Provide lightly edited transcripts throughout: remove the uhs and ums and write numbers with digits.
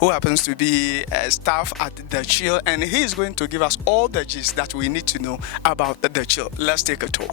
who happens to be staff at the Chill, and he is going to give us all the gist that we need to know about the Chill. Let's take a tour.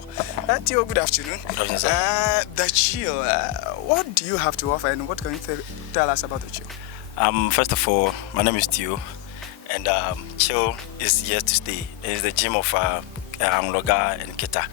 Theo, good afternoon. Good afternoon, sir. The Chill, what do you have to offer, and what can you tell us about the Chill? First of all, my name is Theo, and Chill is here to stay. It's the gym of Loga and Kita,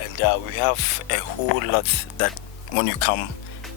and we have a whole lot that when you come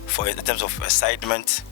for in terms of excitement,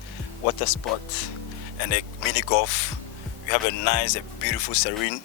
water sports, and a mini golf. We have a beautiful serene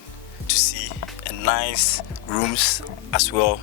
to see, and nice rooms as well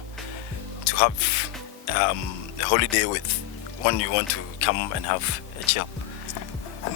to have a holiday with when you want to come and have a chill.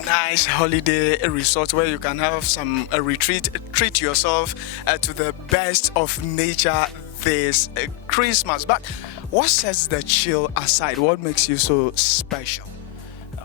Nice holiday resort where you can have some retreat, treat yourself to the best of nature this Christmas. But what sets the Chill aside? What makes you so special?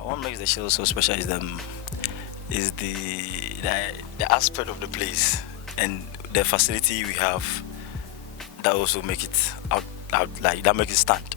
What makes the Chill so special is the aspect of the place and the facility we have that also make it out like that makes it stand.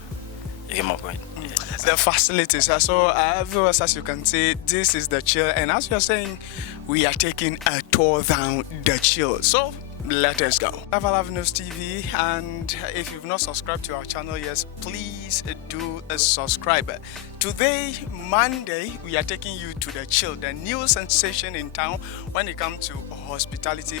You get my point? Yes. The facilities. So, viewers, as you can see, this is the Chill, and as you're saying, we are taking a tour down the Chill. So, let us go. Everlove News TV, and if you've not subscribed to our channel yet, please do subscribe. Today, Monday, we are taking you to the Chill, the new sensation in town when it comes to hospitality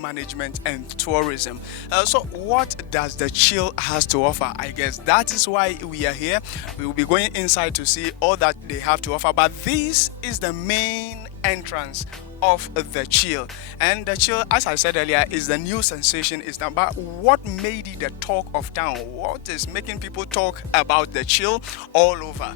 management and tourism. So what does the Chill has to offer? I guess that is why we are here. We will be going inside to see all that they have to offer, but this is the main entrance of the Chill, and the Chill, as I said earlier, is the new sensation is now. But what made it the talk of town? What is making people talk about the Chill all over?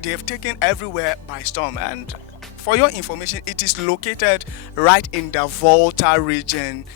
They've taken everywhere by storm, and for your information, it is located right in the Volta region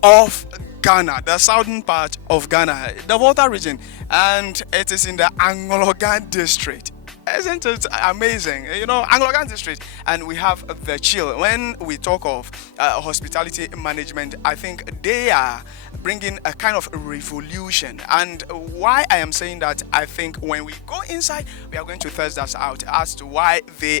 of Ghana, the southern part of Ghana, the Volta region, and it is in the Anglogan district. Isn't it amazing? You know, Anglogan district, and we have the Chill. When we talk of hospitality management, I think they are bringing a kind of revolution. And why I am saying that, I think when we go inside, we are going to test that out as to why they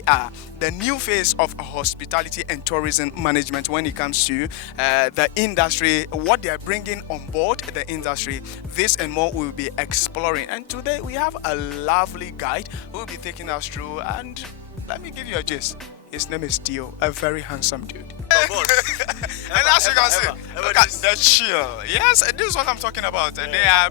are the new face of hospitality and tourism management when it comes to the industry, what they are bringing on board the industry. This and more we will be exploring. And today we have a lovely guide who will be taking us through, and let me give you a gist. His name is Theo, a very handsome dude. And as you can see, look at the Chill. Yes, this is what I'm talking about. Yeah. They are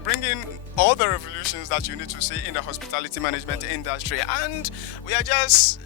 bringing all the revolutions that you need to see in the hospitality management industry, and we are just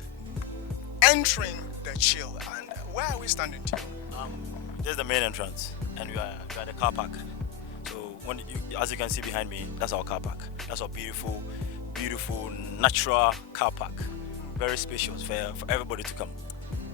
entering the Chill. And where are we standing, Theo? This is the main entrance, and we are at the car park. So as you can see behind me, that's our car park. That's our beautiful natural car park, very spacious for everybody to come.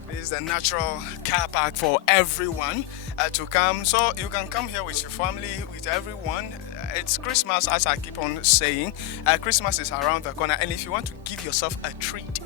This is the natural car park for everyone to come, so you can come here with your family, with everyone. It's Christmas, as I keep on saying. Christmas is around the corner, and if you want to give yourself a treat,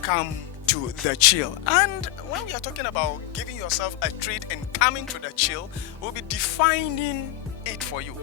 come to the Chill. And when we are talking about giving yourself a treat and coming to the Chill, we'll be defining it for you.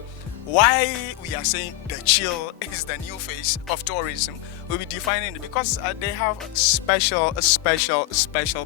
Why we are saying the Chill is the new face of tourism, we'll be defining it because they have special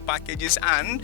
packages and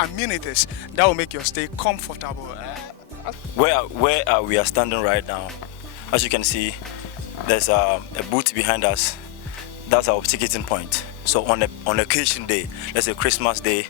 amenities that will make your stay comfortable. Where we are standing right now, as you can see, there's a booth behind us. That's our ticketing point. So on occasion day, let's say Christmas day,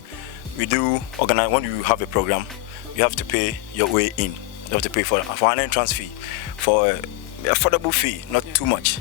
we do organize. When you have a program, you have to pay your way in. You have to pay for an entrance fee, for an affordable fee, not too much.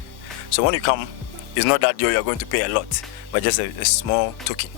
So when you come, it's not that you're going to pay a lot, but just a small token.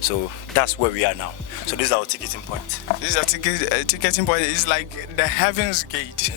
So that's where we are now. So this is our ticketing point. This is a ticketing point. It's like the heaven's gate.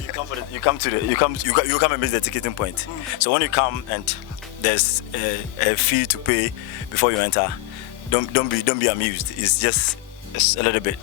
You come and visit the ticketing point. So when you come and there's a fee to pay before you enter, don't be amused. It's just It's a little bit.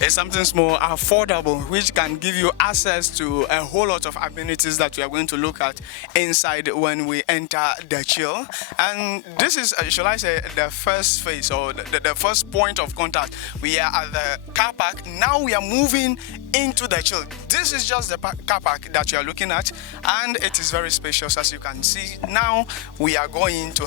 It's something small, affordable, which can give you access to a whole lot of amenities that we are going to look at inside when we enter the chill. And this is, shall I say, the first phase or the first point of contact. We are at the car park. Now we are moving into the chill. This is just the car park that you are looking at, and it is very spacious, as you can see. Now we are going to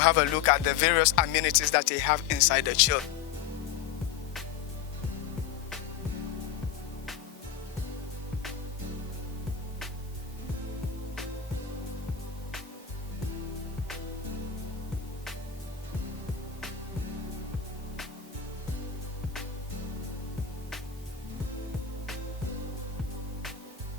have a look at the various amenities that they have inside the chill.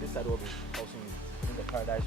This side will be housing in the paradise.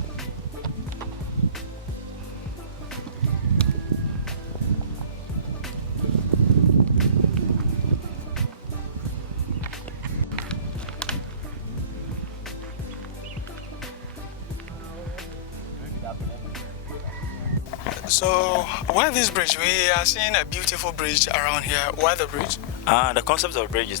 So, why this bridge? We are seeing a beautiful bridge around here. Why the bridge? The concept of the bridge is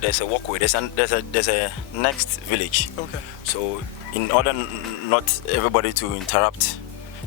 there's a walkway. There's a next village. Okay. So in order not everybody to interrupt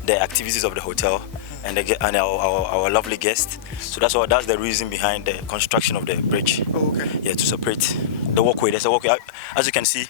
the activities of the hotel and our lovely guests, so that's the reason behind the construction of the bridge. Oh, okay. Yeah, to separate the walkway. There's a walkway. As you can see,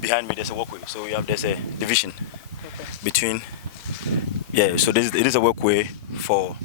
behind me, there's a walkway. So there's a division between. Yeah, so it is a walkway for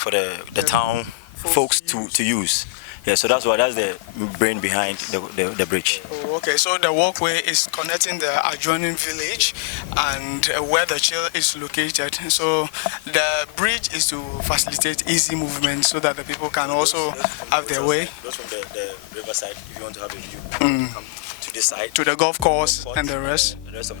the town folks to use. Yeah, so that's the brain behind the bridge. Oh, okay, so the walkway is connecting the adjoining village and where the chill is located. So the bridge is to facilitate easy movement so that the people can also have their way. Those from the riverside, if you want to have a view, come to this side. To the golf course and the rest. The rest of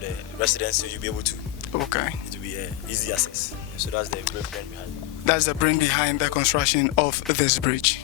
the residents, so you'll be able to. Okay. It will be easy access. So that's the brain behind. That's the brain behind the construction of this bridge.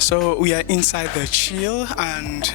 So we are inside the chill and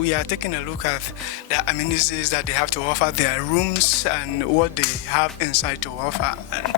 we are taking a look at the amenities that they have to offer, their rooms and what they have inside to offer. And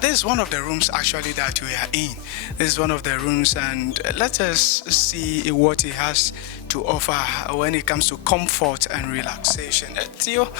this is one of the rooms actually that we are in. This is one of the rooms and let us see what it has to offer when it comes to comfort and relaxation. Theo,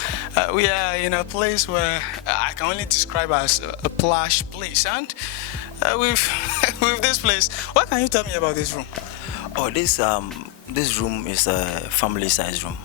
we are in a place where I can only describe as a plush place, and with this place, what can you tell me about this room? Oh, this room is a family size room.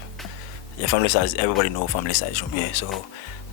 Yeah, family size. Everybody know family size room. Yeah. So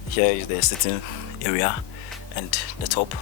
here is the sitting area, and the top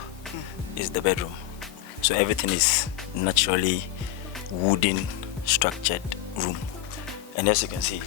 is the bedroom. So everything is naturally wooden structured room, and as you can see,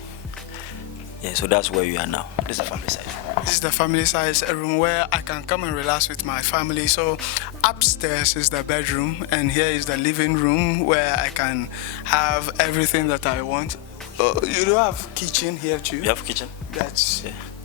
yeah. So that's where we are now. This is a family size room. This is the family size room where I can come and relax with my family. So upstairs is the bedroom and here is the living room where I can have everything that I want. You do have kitchen here too? You have kitchen? That's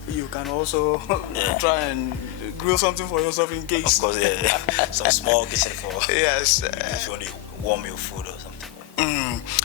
you can also try and grill something for yourself in case. Of course, yeah. Some small kitchen for yes. If you want to warm your food or something.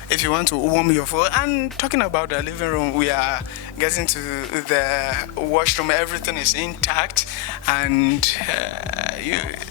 If you want to warm your food. And talking about the living room, we are getting to the washroom. Everything is intact and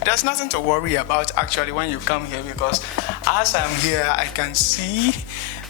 there's nothing to worry about actually when you come here, because as I'm here I can see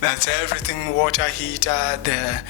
that everything, water heater, the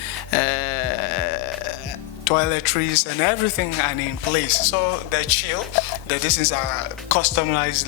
toiletries and everything are in place. So the chill, the distance are customized.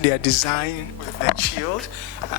They are designed with the chill,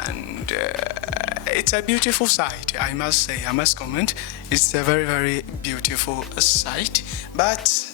and it's a beautiful site. I must say, I must comment. It's a very, very beautiful site. But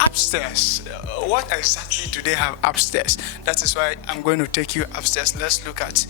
upstairs, what exactly do they have upstairs? That is why I'm going to take you upstairs. Let's look at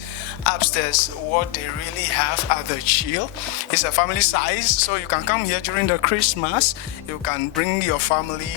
upstairs what they really have at the chill. It's a family size, so you can come here during the Christmas. You can bring your family,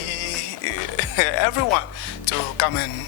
everyone, to come and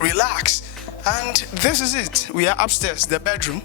relax. And this is it. We are upstairs, the bedroom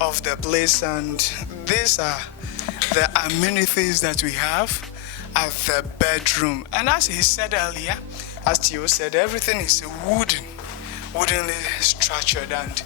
of the place, and these are the amenities that we have at the bedroom. And as he said earlier, as Theo said, everything is woodenly structured, and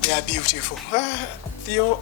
they are beautiful. Theo,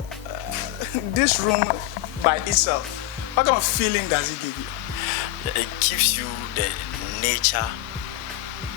this room by itself, what kind of feeling does it give you? It gives you the nature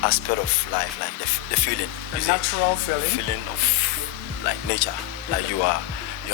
aspect of life, like the feeling. A natural feeling? Feeling of like nature, like you are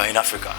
in Africa.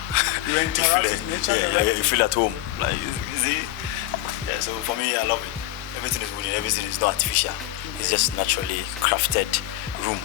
You interact with nature. Yeah, you feel at home. Like you see. Yeah, so for me, I love it. Everything is wooden, everything is not artificial. It's just naturally crafted room.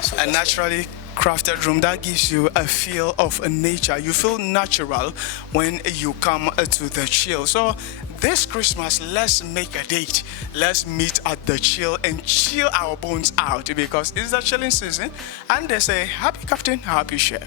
So a naturally crafted room that gives you a feel of nature. You feel natural when you come to the chill. So this Christmas, let's make a date. Let's meet at the chill and chill our bones out, because it's the chilling season, and they say happy captain, happy chef.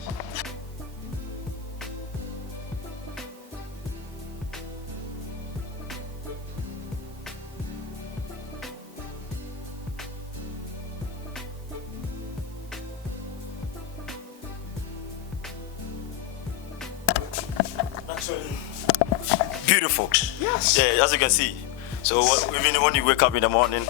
beautiful. Yes. Yeah, as you can see. So even when you wake up in the morning,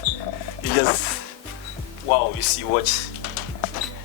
you just wow, you see what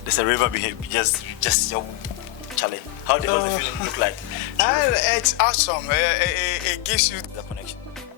there's a river behind. Just your Charlie. How does the feeling look like? And it's awesome. It gives you The connection.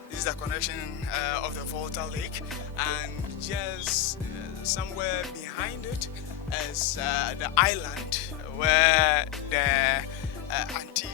This is the connection of the Volta Lake, and just somewhere behind it is the island where the Auntie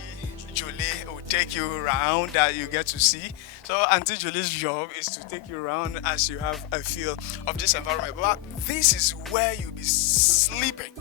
Julie will take you around that you get to see. So Auntie Julie's job is to take you around as you have a feel of this environment. But this is where you'll be sleeping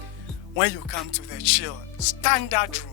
when you come to the chill standard room.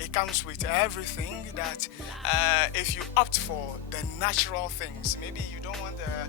It comes with everything that if you opt for the natural things, maybe you don't want the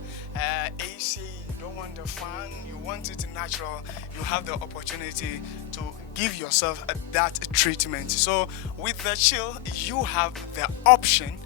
AC, you don't want the fan, you want it natural, you have the opportunity to give yourself that treatment. So with the chill, you have the option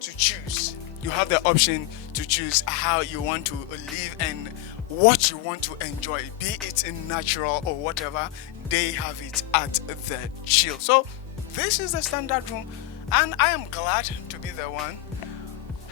to choose. You have the option to choose how you want to live and what you want to enjoy, be it in natural or whatever. They have it at the chill. So this is the standard room, and I am glad to be the one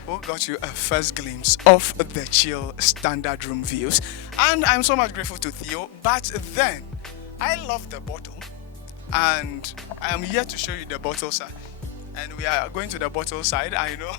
who got you a first glimpse of the chill standard room views. And I'm so much grateful to Theo. But then I love the bottle, and I am here to show you the bottle side. And we are going to the bottle side. I know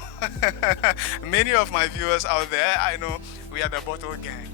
many of my viewers out there, I know we are the bottle gang.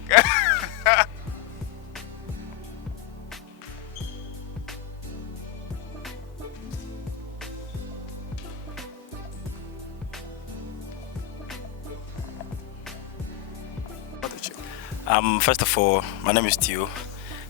First of all, my name is Theo,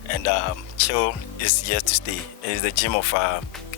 and Chill is here to stay. It's the gym of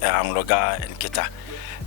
Angloga and Kita,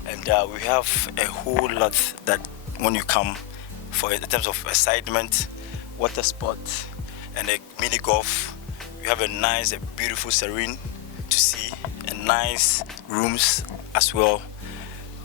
and we have a whole lot that when you come for in terms of excitement, water sport, and a mini golf. We have a nice, a beautiful serene to see, and nice rooms as well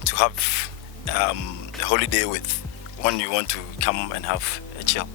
to have a holiday with when you want to come and have a chill.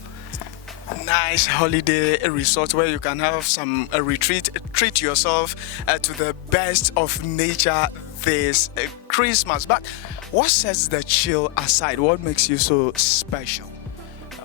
Nice holiday resort where you can have some retreat, treat yourself to the best of nature this Christmas. But what sets the chill aside? What makes you so special?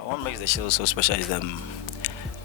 What makes the chill so special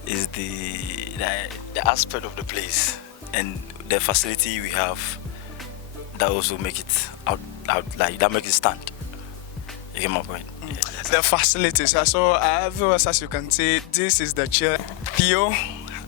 is the aspect of the place and the facility we have that also make it out like that makes it stand. You get my point? Yeah, the facilities. So, viewers, as you can see, this is the chill. Theo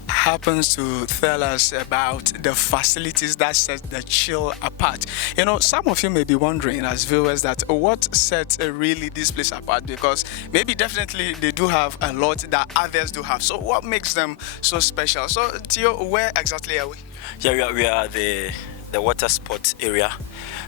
happens to tell us about the facilities that set the chill apart. You know, some of you may be wondering as viewers that what sets really this place apart, because maybe definitely they do have a lot that others do have. So what makes them so special? So Theo, where exactly are we? Yeah, we are the water sports area.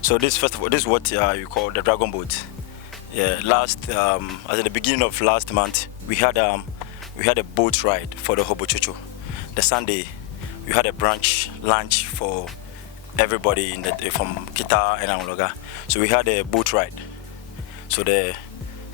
So this, first of all, this is what you call the dragon boat. Yeah, at the beginning of last month, we had a boat ride for the Hobochocho. The Sunday, we had a brunch lunch for everybody from Kita and Angloga. So we had a boat ride. So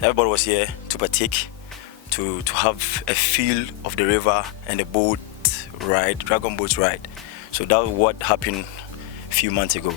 everybody was here to partake, to have a feel of the river and the boat ride, dragon boat ride. So that was what happened a few months ago.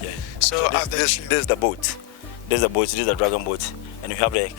Yeah. So this is the boat. This is the boat. This is the dragon boat, and you have the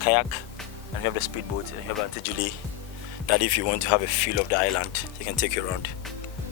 kayak, and you have the speedboat, and you have Auntie Julie. That if you want to have a feel of the island, they can take you around.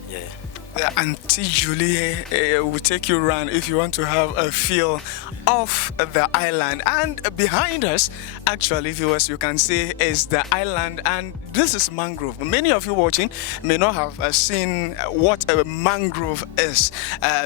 Yeah. The Auntie Julie will take you around if you want to have a feel of the island. And behind us, actually, viewers, you can see is the island, and this is mangrove. Many of you watching may not have seen what a mangrove is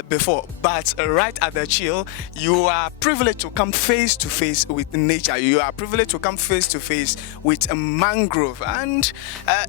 before, but right at the chill, you are privileged to come face to face with nature. You are privileged to come face to face with a mangrove, and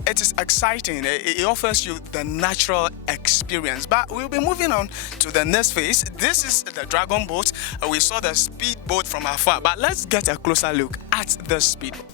it is exciting. It offers you the natural experience. But we'll be moving on to the next phase. This is the dragon boat. We saw the speedboat from afar, but let's get a closer look at the speedboat.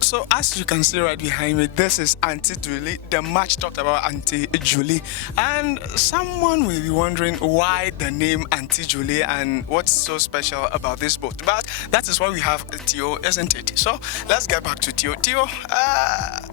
So as you can see right behind me, this is Auntie Julie, the much talked about Auntie Julie. And someone will be wondering why the name Auntie Julie and what's so special about this boat. But that is why we have Theo, isn't it? So let's get back to Theo. Theo,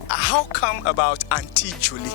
how come about Auntie Julie?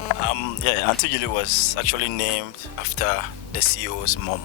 Yeah, Auntie Julie was actually named after the CEO's mom.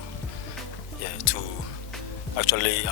Yeah, to actually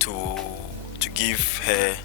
to give her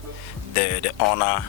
the honor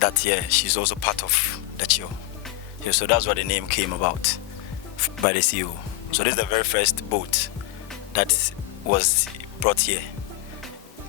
that she's also part of the chill. Yeah, so that's what the name came about by the CEO. So this is the very first boat that was brought here,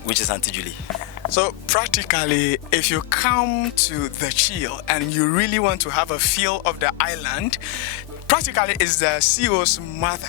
which is Auntie Julie. So practically, if you come to the chill and you really want to have a feel of the island, practically it's the CEO's mother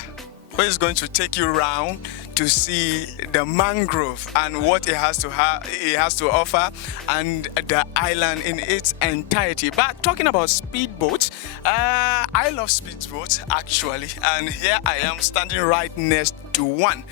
who is going to take you around to see the mangrove and what it has to offer, and the island in its entirety. But talking about speedboats, I love speedboats actually, and here I am standing right next to one.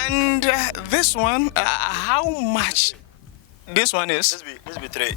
And this one, how much this one is? This be three.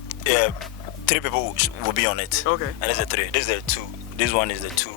Three people will be on it. Okay. And this is the three. This is the two. This one is the two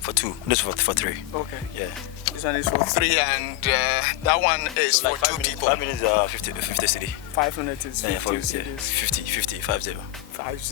for two. This is for three. Okay. Yeah. This one is for three, and that one is So for two people. 5 minutes 50 city. 5 minutes is 50 Yeah, cedis. 50, 50. 50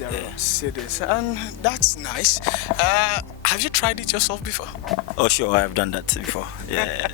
Yeah. cedis, and that's nice. Have you tried it yourself before? Oh sure, I have done that before. Yeah.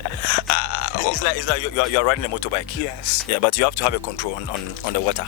It's like you're riding a motorbike. Yes. Yeah, but you have to have a control on the water,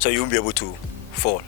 so you won't be able to fall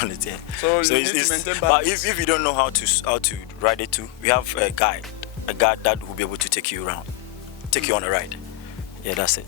on it. Yeah. So you need to maintain but balance. if you don't know how to ride it too, we have a guide that will be able to take you around, take you on a ride. Yeah, that's it.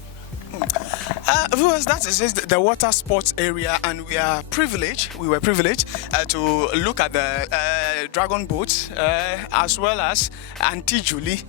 Viewers, that is just the water sports area, and we were privileged to look at the dragon boats as well as Auntie Julie.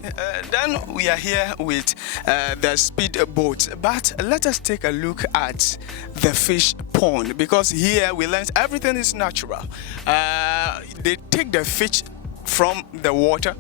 Then we are here with the speed boat. But let us take a look at the fish pond, because here we learned everything is natural. They take the fish from the water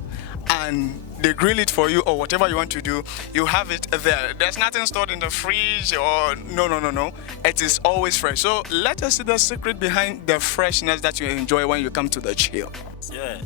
and they grill it for you, or whatever you want to do, you have it there. There's nothing stored in the fridge, or no. It is always fresh. So let us see the secret behind the freshness that you enjoy when you come to the chill. Yeah.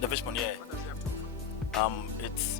The fish pond, yeah.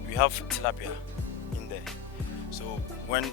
We have tilapia in there. So when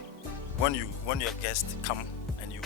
your guests come and you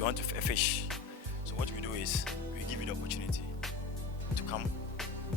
want to fish, so what we do is we give you the opportunity to come,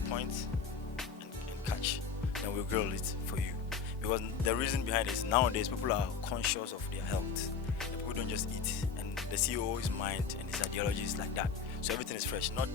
point and catch, then we'll grill it for you. Because the reason behind it is nowadays people are conscious of their health. The people don't just eat, and the CEO's mind and his ideology is like that. So everything is fresh, not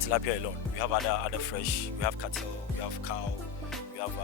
tilapia alone. We have other fresh. We have cattle, we have cow, we have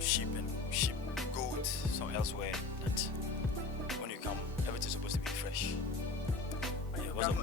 sheep, goat, so elsewhere. That when you come, everything's supposed to be fresh.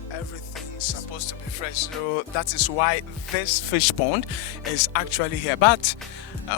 Everything's supposed to be fresh, so that is why this fish pond is actually here. But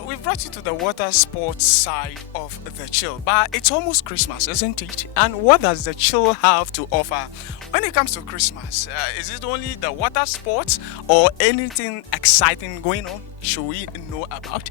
we've brought you to the water sports side of the chill. But it's almost Christmas, isn't it? And what does the chill have to offer when it comes to Christmas? Is it only the water sports, or anything exciting going on should we know about?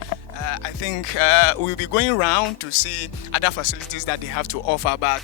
I think we'll be going around to see other facilities that they have to offer, but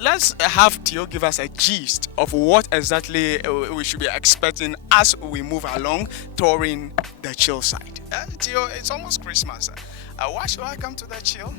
let's have Theo give us a gist of what exactly we should be expecting as we move along touring the chill side. Theo, it's almost Christmas. Why should I come to the chill?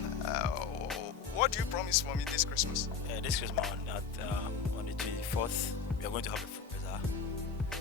What do you promise for me this Christmas? This Christmas on the 24th, we are going to have a food bazaar.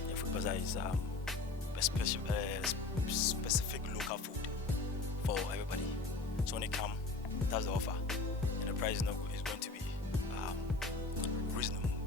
The food bazaar is specific local food for everybody. So when you come, that's the offer, and the price is going to be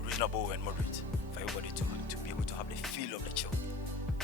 reasonable and moderate for everybody to be able to have the feel of the chill.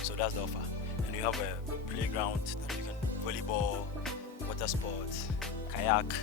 So that's the offer. And you have a playground that you can volleyball, water sports, kayak,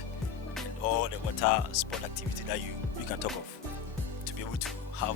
and all the water sport activity that you can talk of, to be able to have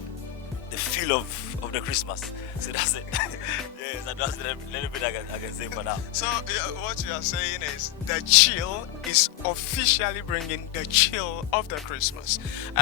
the feel of the Christmas. So that's it. Yes, that's a little bit I can say for now. So what you are saying is the chill is officially bringing the chill of the Christmas.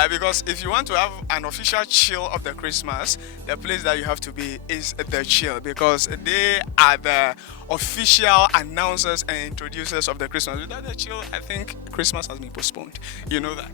Because if you want to have an official chill of the Christmas, the place that you have to be is the chill, because they are the official announcers and introducers of the Christmas. Without the chill, I think Christmas has been postponed. You know that.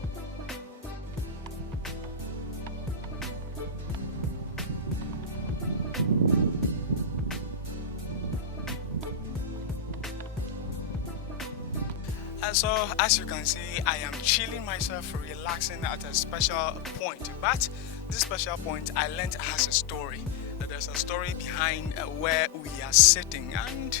So as you can see, I am chilling myself, relaxing at a special point. But this special point I learned has a story. There's a story behind where we are sitting, and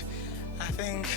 I think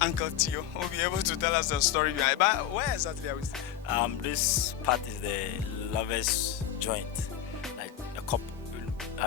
Uncle Tio will be able to tell us the story behind. But where exactly are we? This part is the lovers joint, like a couple.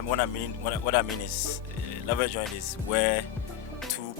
What I mean is, lovers joint is where two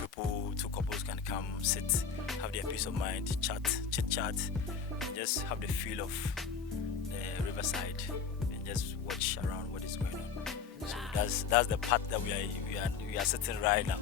couples can come, sit, have their peace of mind, chit chat, and just have the feel of the riverside, and just watch around what is going on. So that's the part that we are sitting right now.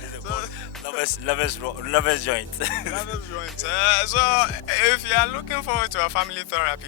This is called lovers joint. Lovers joint. So if you are looking forward to a family therapy,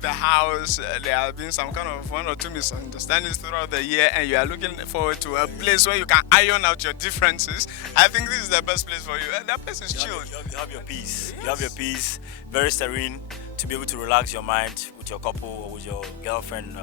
the house, there have been some kind of one or two misunderstandings throughout the year, and you are looking forward to a place where you can iron out your differences. I think this is the best place for you. That place is chill. You have your peace. You have your peace. Very serene to be able to relax your mind with your couple or with your girlfriend.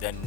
Then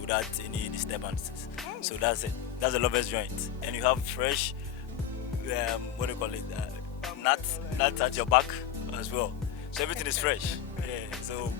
without any disturbances. So that's it. That's the lovers joint. And you have fresh, what do you call it? Nuts at your back as well. So everything is fresh. Yeah. So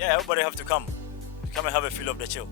everybody have to come and have a feel of the chill.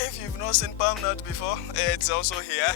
If you've not seen palm nut before, it's also here.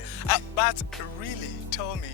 But really, tell me,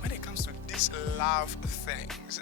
when it comes to these love things,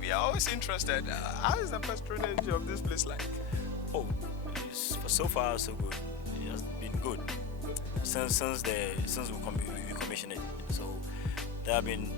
we are always interested. How is the patronage of this place like? Oh, so far so good. It has been good since we commissioned it. So there have been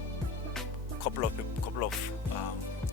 couple of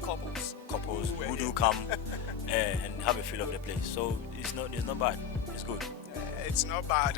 couples who do come and have a feel of the place. So it's not bad. It's good. It's not bad.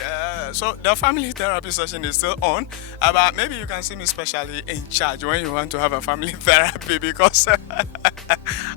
So the family therapy session is still on. But maybe you can see me specially in charge when you want to have a family therapy, because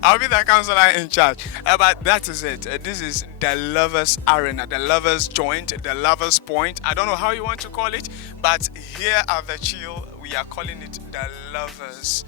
I'll be the counselor in charge. But that is it. This is the lovers arena, the lovers joint, the lovers point. I don't know how you want to call it, but here at the chill, we are calling it the lovers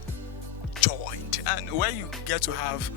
joint, and where you get to have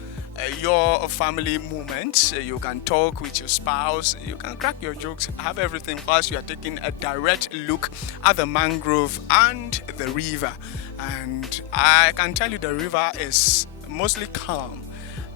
your family moment. You can talk with your spouse, you can crack your jokes, have everything whilst you are taking a direct look at the mangrove and the river. And I can tell you the river is mostly calm,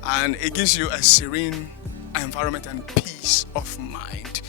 and it gives you a serene environment and peace of mind.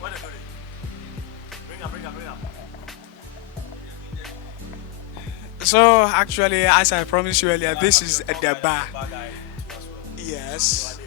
What are you doing? Bring up. So actually, as I promised you earlier, this is the bar. Yes,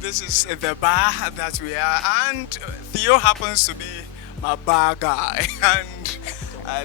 this is the bar that we are, and Theo happens to be my bar guy, and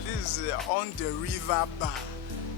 this is on the river bar.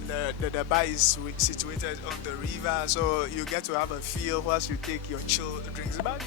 The bar is situated on the river, so you get to have a feel whilst you take your chill drinks. But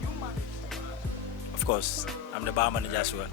you manage. Of course, I'm the bar manager as well.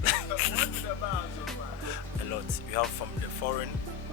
A lot. We have from the foreign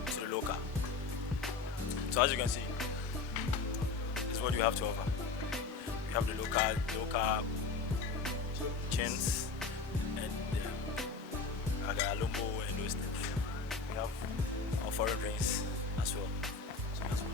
to the local. So as you can see, this is what you have to offer. We have the local chains and Agalumbo and those things. We have our foreign drinks as well. So that's what.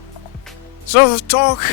So talk.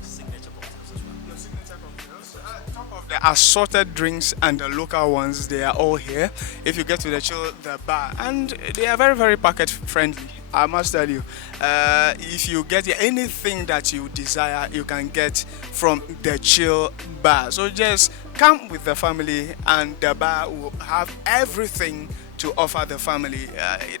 Signature cocktails as well. Your signature cocktails. Top of the assorted drinks and the local ones, they are all here. If you get to the chill, the bar, and they are very, very pocket friendly. I must tell you, if you get anything that you desire, you can get from the chill bar. So just come with the family, and the bar will have everything to offer the family. It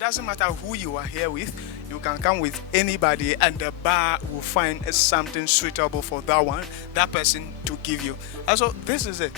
doesn't matter who you are here with. You can come with anybody, and the bar will find something suitable for that person to give you. So this is it.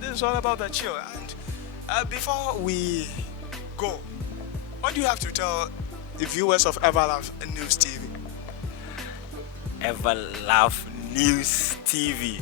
This is all about the chill. And before we go, what do you have to tell the viewers of Everlove News TV? Everlove News TV.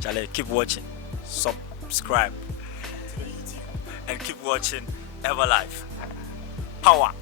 Charlie, keep watching, subscribe to the YouTube, and keep watching Everlife. Power.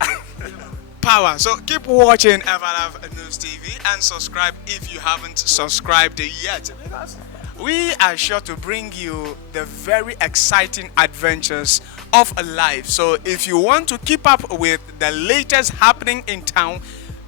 power. So keep watching Everlove News TV and subscribe if you haven't subscribed yet, because we are sure to bring you the very exciting adventures of life. So if you want to keep up with the latest happening in town,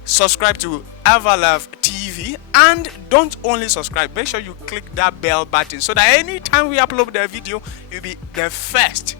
subscribe to Everlove TV, and don't only subscribe, make sure you click that bell button so that anytime we upload the video, you'll be the first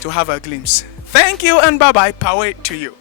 to have a glimpse. Thank you and bye bye. Power to you.